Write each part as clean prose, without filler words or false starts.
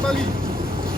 Bali.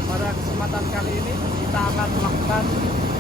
Pada kesempatan kali ini kita akan melakukan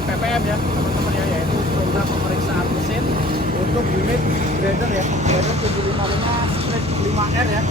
PPM ya teman-teman ya, yaitu program pemeriksaan mesin untuk unit grader ya, grader 755/5R ya.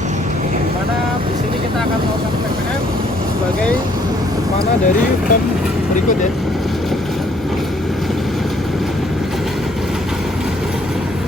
Dimana di sini kita akan melakukan PPM sebagai mana dari form berikut ya.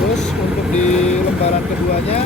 Terus untuk di lembaran keduanya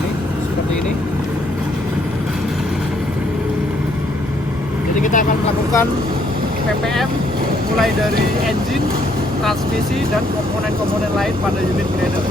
ini seperti ini. Jadi kita akan melakukan PPM mulai dari engine, transmisi, dan komponen-komponen lain pada unit grader.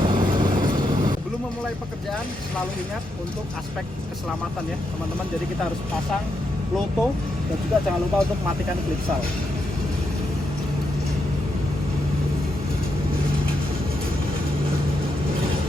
Sebelum memulai pekerjaan, selalu ingat untuk aspek keselamatan ya teman-teman. Jadi kita harus pasang loto dan juga jangan lupa untuk matikan klip sal.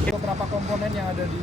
Beberapa komponen yang ada di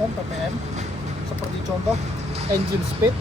form PPM seperti contoh engine speed,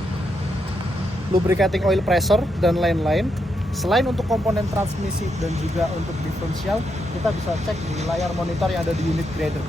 lubricating oil pressure, dan lain-lain. Selain untuk komponen transmisi dan juga untuk diferensial, kita bisa cek di layar monitor yang ada di unit grader.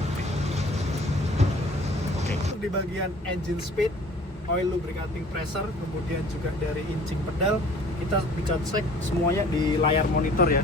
Di bagian engine speed, oil lubricating pressure, kemudian juga dari inching pedal, kita bisa cek semuanya di layar monitor ya,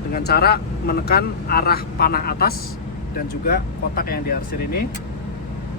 dengan cara menekan arah panah atas dan juga kotak yang diarsir ini,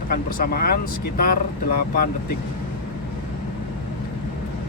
tekan bersamaan sekitar 8 detik.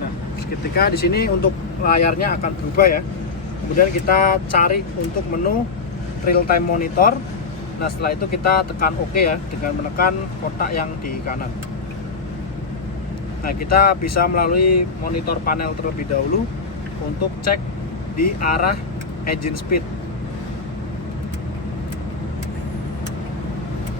Nah, ketika di sini untuk layarnya akan berubah ya. Kemudian kita cari untuk menu real time monitor. Nah, setelah itu kita tekan OK ya dengan menekan kotak yang di kanan. Nah, kita bisa melalui monitor panel terlebih dahulu untuk cek di arah engine speed.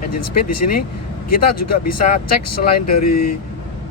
Engine speed di sini kita juga bisa cek selain dari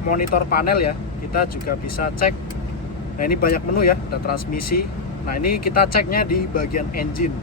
monitor panel ya, kita juga bisa cek. Nah, ini banyak menu ya, ada transmisi. Nah, ini kita ceknya di bagian engine.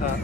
Nah,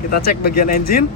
kita cek bagian engine.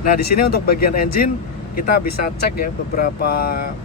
Nah, di sini untuk bagian engine kita bisa cek ya beberapa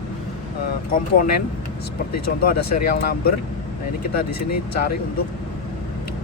komponen seperti contoh ada serial number. Nah, ini kita di sini cari untuk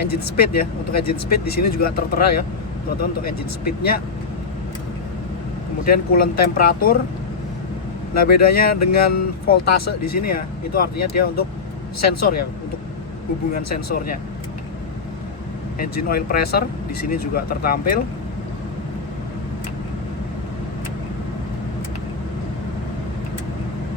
engine speed ya. Untuk engine speed di sini juga tertera ya, teman-teman, untuk engine speednya. Kemudian coolant temperatur. Nah, bedanya dengan voltase di sini ya, itu artinya dia untuk sensor ya, untuk hubungan sensornya. Engine oil pressure di sini juga tertampil.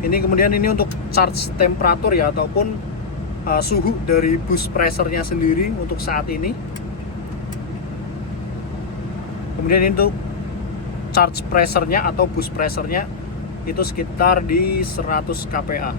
Ini kemudian ini untuk charge temperatur ya, ataupun suhu dari boost pressure-nya sendiri untuk saat ini. Kemudian ini untuk charge pressure-nya atau boost pressure-nya itu sekitar di 100 kPa.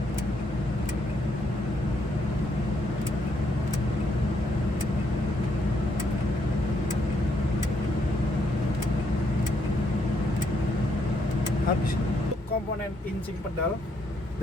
Habis untuk komponen inching pedal,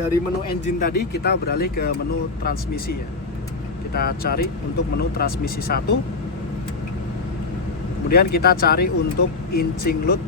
dari menu engine tadi kita beralih ke menu transmisi ya. Kita cari untuk menu transmisi 1. Kemudian kita cari untuk inching load.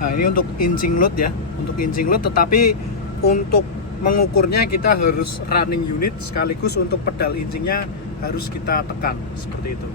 Nah, ini untuk inching load ya, untuk inching load, tetapi untuk mengukurnya kita harus running unit, sekaligus untuk pedal inchingnya harus kita tekan seperti itu.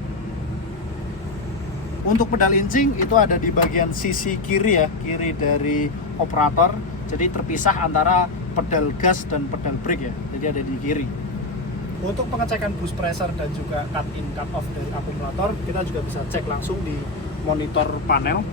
Untuk pedal inching itu ada di bagian sisi kiri ya, kiri dari operator. Jadi terpisah antara pedal gas dan pedal brake ya, jadi ada di kiri. Untuk pengecekan boost pressure dan juga cut in cut off dari akumulator, kita juga bisa cek langsung di monitor panel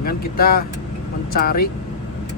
dengan kita mencari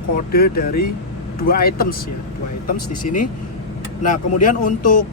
kode dari dua items ya, dua items di sini. Nah, kemudian untuk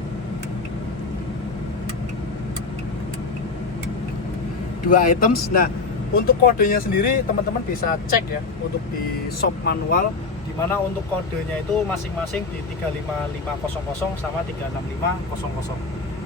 dua items, nah untuk kodenya sendiri teman-teman bisa cek ya untuk di shop manual, dimana untuk kodenya itu masing-masing di 35500 sama 36500.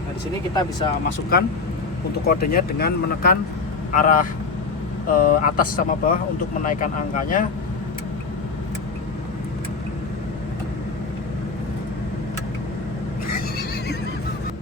Nah, di sini kita bisa masukkan untuk kodenya dengan menekan arah atas sama bawah untuk menaikkan angkanya.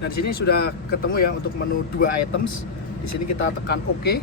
Nah, di sini sudah ketemu ya untuk menu 2 items. Di sini kita tekan OK.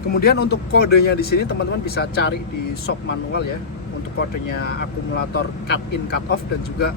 Kemudian untuk kodenya di sini teman-teman bisa cari di shop manual ya. Untuk kodenya akumulator cut in cut off, dan juga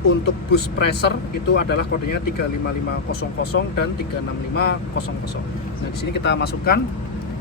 untuk boost pressure itu adalah kodenya 35500 dan 36500. Nah, di sini kita masukkan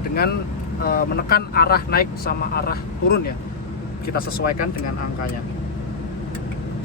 dengan menekan arah naik sama arah turun ya. Kita sesuaikan dengan angkanya.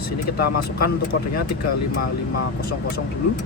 Di sini kita masukkan untuk kodenya 35500 dulu.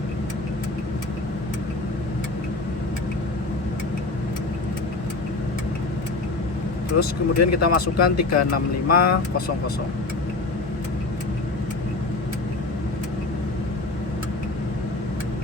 Terus kemudian kita masukkan 36500.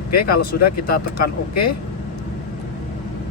Oke, kalau sudah kita tekan OK.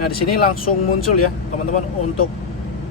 Nah, di sini langsung muncul ya, teman-teman, untuk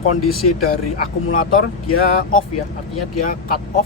kondisi dari akumulator dia off ya, artinya dia cut off.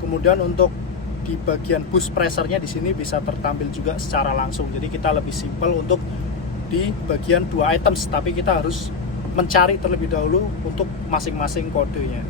Kemudian untuk di bagian boost pressure-nya di sini bisa tertampil juga secara langsung. Jadi kita lebih simpel untuk di bagian 2 items, tapi kita harus mencari terlebih dahulu untuk masing-masing kodenya.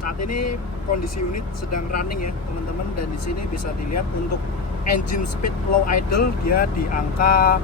Saat ini kondisi unit sedang running ya, teman-teman, dan di sini bisa dilihat untuk engine speed low idle dia di angka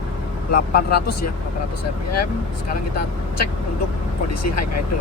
800 ya, 800 rpm. Sekarang kita cek untuk kondisi high idle.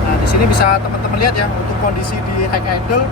Nah, di sini bisa teman-teman lihat ya, untuk kondisi di high idle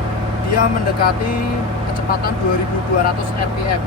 dia mendekati kecepatan 2200 rpm.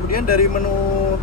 Kemudian dari menu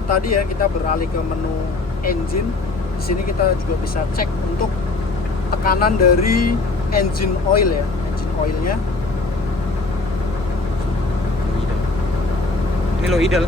tadi ya, kita beralih ke menu engine. Di sini kita juga bisa cek untuk tekanan dari engine oil ya, engine oilnya. Ini low idle.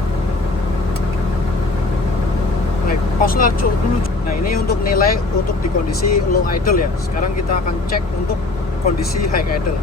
Nah, pause lah dulu. Nah, ini untuk nilai untuk di kondisi low idle ya. Sekarang kita akan cek untuk kondisi high idle.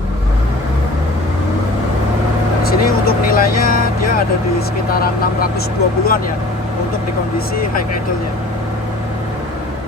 Nah, di sini untuk nilainya dia ada di sekitaran 620-an ya untuk di kondisi high idle-nya.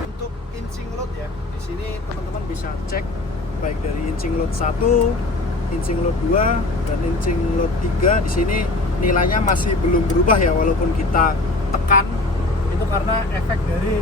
Untuk inching load ya, di sini teman-teman bisa cek baik dari inching load 1, inching load 2, dan inching load 3. Di sini nilainya masih belum berubah ya, walaupun kita tekan. Itu karena efek dari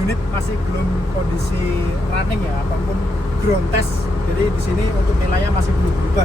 unit masih belum kondisi running ya, ataupun ground test. Jadi di sini untuk nilainya masih belum berubah.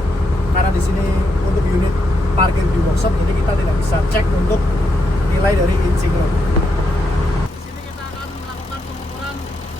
Karena di sini untuk unit parkir di workshop, jadi kita tidak bisa cek untuk nilai dari inching load. Di sini kita akan melakukan pengukuran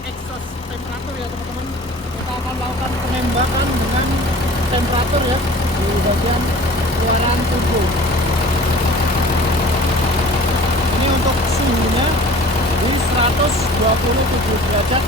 exhaust temperatur ya, teman-teman. Kita akan melakukan penembakan dengan temperatur ya di bagian keluaran turbo. Ini untuk suhunya di 127 derajat.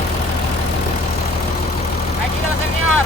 Baik, kita senior.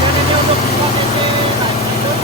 Dan ini untuk posisi naik idle.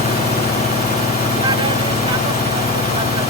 Kita ada di 100.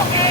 Oke.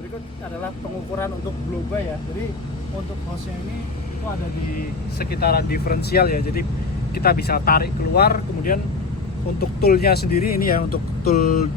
Berikut adalah pengukuran untuk blow by ya. Jadi untuk hose-nya ini itu ada di sekitaran diferensial ya. Jadi kita bisa tarik keluar. Kemudian untuk toolnya sendiri ini ya, untuk tool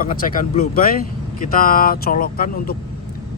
pengecekan blow by, kita colokkan untuk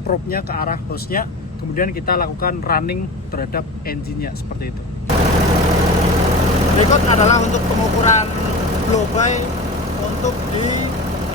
probe-nya ke arah hose-nya. Kemudian kita lakukan running terhadap engine-nya seperti itu. Berikut adalah untuk pengukuran blow by untuk di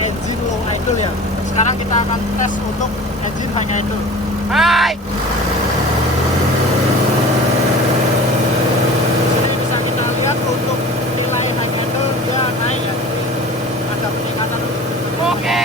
engine low idle ya. Sekarang kita akan tes untuk engine high idle. Hai. Di sini bisa kita lihat untuk nilai high idle dia naik ya. Ada peningkatan. Oke.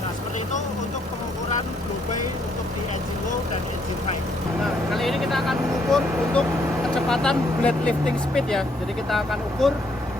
Nah, seperti itu untuk pengukuran blow by untuk di engine low dan engine high. Nah, kali ini kita akan mengukur untuk kecepatan blade lifting speed ya. Jadi kita akan ukur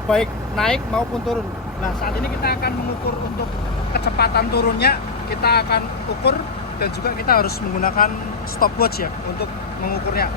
baik naik maupun turun. Nah, saat ini kita akan mengukur untuk kecepatan turunnya. Kita akan ukur, dan juga kita harus menggunakan stopwatch ya untuk mengukurnya.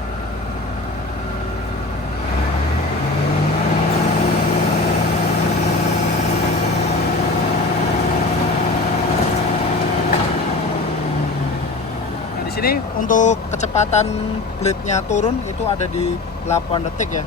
Nah, di sini untuk kecepatan blade-nya turun itu ada di 8 detik ya.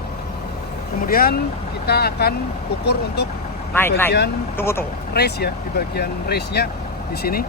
Kemudian kita akan ukur untuk bagian Tunggu. race ya, di bagian race-nya di sini.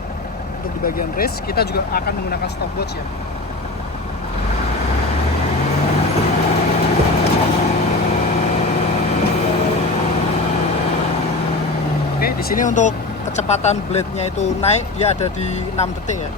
Untuk di bagian race kita juga akan menggunakan stopwatch ya. Oke, di sini untuk kecepatan blade-nya itu naik, dia ada di 6 detik ya.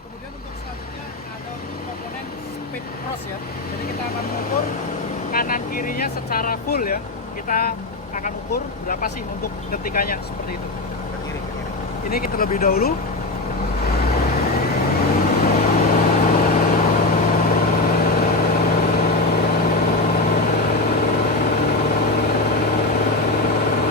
Kemudian untuk selanjutnya ada komponen speed cross ya. Jadi kita akan mengukur kanan kirinya secara full ya. Kita akan ukur berapa sih untuk detikannya seperti itu. Ke kiri. Ini kita lebih dahulu.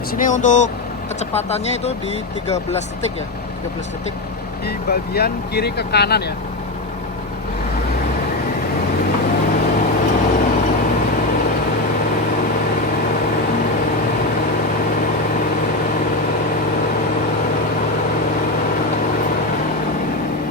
Di sini untuk kecepatannya itu di 13 detik ya, 13 detik di bagian kiri ke kanan ya.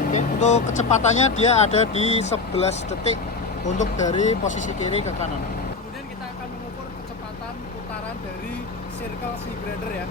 Oke, untuk kecepatannya dia ada di 11 detik untuk dari posisi kiri ke kanan. Kemudian kita akan mengukur kecepatan putaran dari circle si grader ya.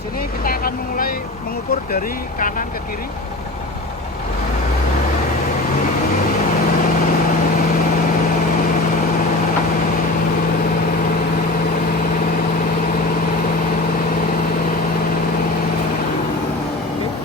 Sini kita akan mulai mengukur dari kanan ke kiri.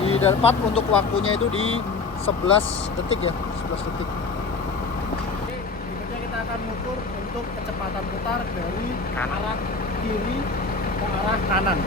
Didapat untuk waktunya itu di 11 detik ya, 11 detik. Berikutnya kita akan mengukur untuk kecepatan putar dari arah kiri ke arah kanan.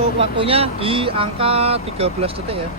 Untuk waktunya di angka 13 detik ya,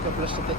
13 detik.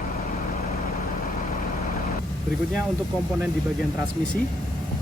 Berikutnya untuk komponen di bagian transmisi,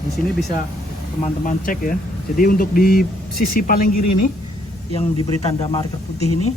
di sini bisa teman-teman cek ya. Jadi untuk di sisi paling kiri ini yang diberi tanda marker putih ini,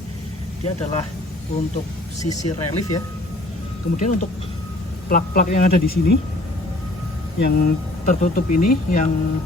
dia adalah untuk sisi relief ya. Kemudian untuk plak-plak yang ada di sini, yang tertutup ini, yang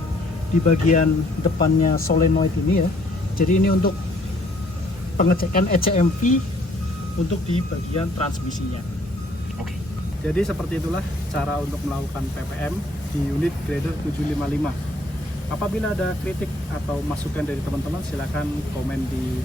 di bagian depannya solenoid ini ya. Jadi ini untuk pengecekan ECMV untuk di bagian transmisinya. Oke. Jadi seperti itulah cara untuk melakukan PPM di unit grader 755. Apabila ada kritik atau masukan dari teman-teman, silakan komen di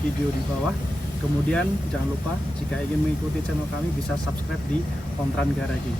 video di bawah. Kemudian jangan lupa jika ingin mengikuti channel kami bisa subscribe di Ontran Garage.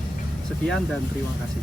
Sekian dan terima kasih.